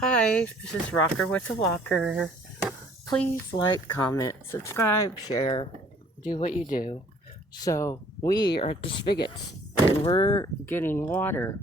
Hi, this is Rocker with a Walker. Please like, comment, subscribe, share, do what you do. So we are at the Spigots and we're getting water.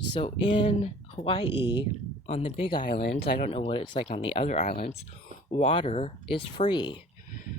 So in Hawaii, on the Big Island, I don't know what it's like on the other islands, water is free.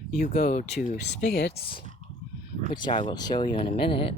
You go to Spigots, which I will show you in a minute,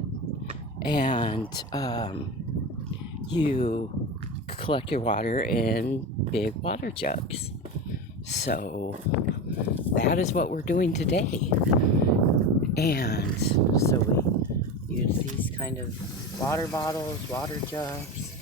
and you collect your water in big water jugs. So that is what we're doing today. And so we use these kind of water bottles, water jugs,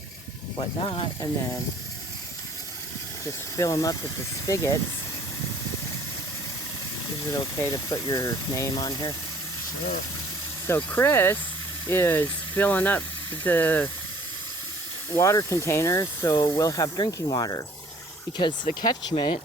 whatnot, and then just fill them up with the spigots. Is it okay to put your name on here? Sure. So Chris is filling up the water containers so we'll have drinking water. Because the catchment,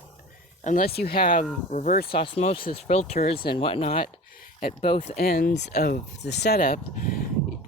unless you have reverse osmosis filters and whatnot at both ends of the setup,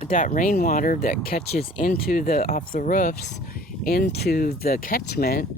that rainwater that catches off the roofs into the catchment,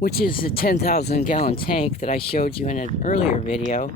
which is a 10,000 gallon tank that I showed you in an earlier video,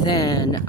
then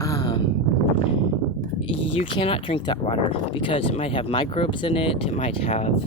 you cannot drink that water because it might have microbes in it, it might have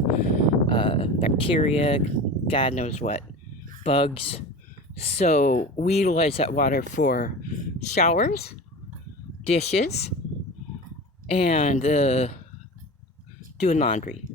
bacteria, God knows what, bugs. So we utilize that water for showers, dishes, and doing laundry.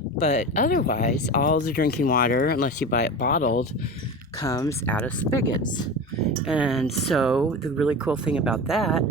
But otherwise, all the drinking water, unless you buy it bottled, comes out of spigots. And so the really cool thing about that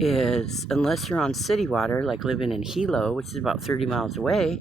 is, unless you're on city water, like living in Hilo, which is about 30 miles away,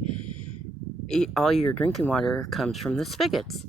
all your drinking water comes from the spigots.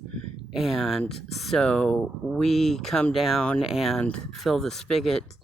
And so we come down and fill the spigots,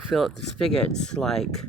fill up the spigots like,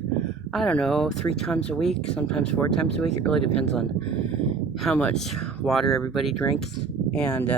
I don't know, 3 times a week, sometimes 4 times a week. It really depends on how much water everybody drinks. And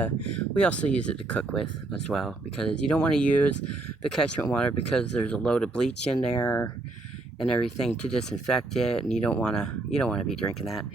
we also use it to cook with as well, because you don't want to use the catchment water because there's a load of bleach in there and everything to disinfect it, and you don't want to be drinking that.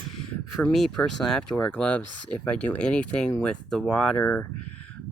For me personally, I have to wear gloves if I do anything with the water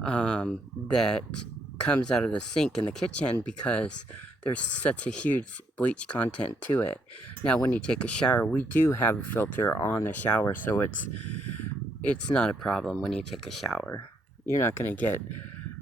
that comes out of the sink in the kitchen, because there's such a huge bleach content to it. Now when you take a shower, we do have a filter on the shower, so it's not a problem when you take a shower. You're not going to get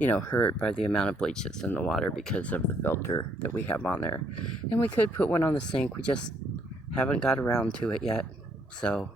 hurt by the amount of bleach that's in the water because of the filter that we have on there. And we could put one on the sink, we just haven't got around to it yet. So,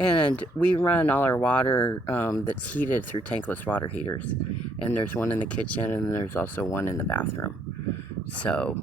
and we run all our water that's heated through tankless water heaters. And there's one in the kitchen, and there's also one in the bathroom. So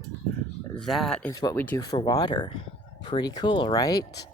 that is what we do for water. Pretty cool, right?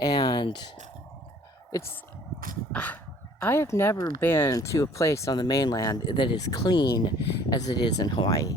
And I have never been to a place on the mainland that is clean as it is in Hawaii.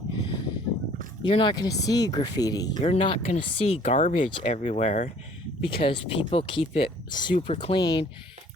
You're not going to see graffiti. You're not going to see garbage everywhere because people keep it super clean.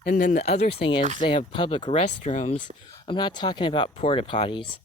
And then the other thing is they have public restrooms. I'm not talking about porta potties,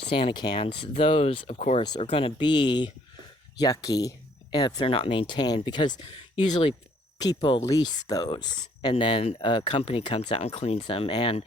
Santa cans. Those, of course, are going to be yucky if they're not maintained, because usually people lease those and then a company comes out and cleans them, and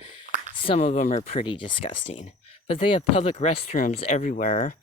some of them are pretty disgusting. But they have public restrooms everywhere,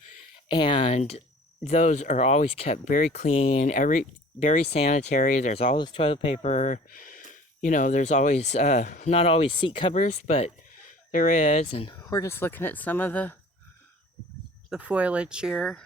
and those are always kept very clean, very sanitary. There's always toilet paper. There's always not always seat covers, but there is. And we're just looking at some of the foliage here.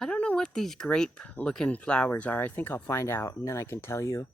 I don't know what these grape looking flowers are. I think I'll find out and then I can tell you.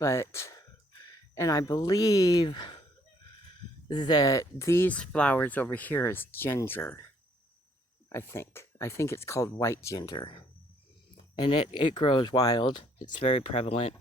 And I believe that these flowers over here is ginger. I think it's called white ginger. And it grows wild. It's very prevalent.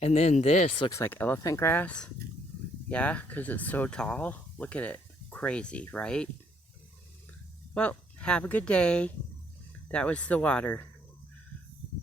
And then this looks like elephant grass. Yeah, because it's so tall. Look at it. Crazy, right? Well, have a good day. That was the water.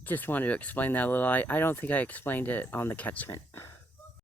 Just wanted to explain that a little. I don't think I explained it on the catchment.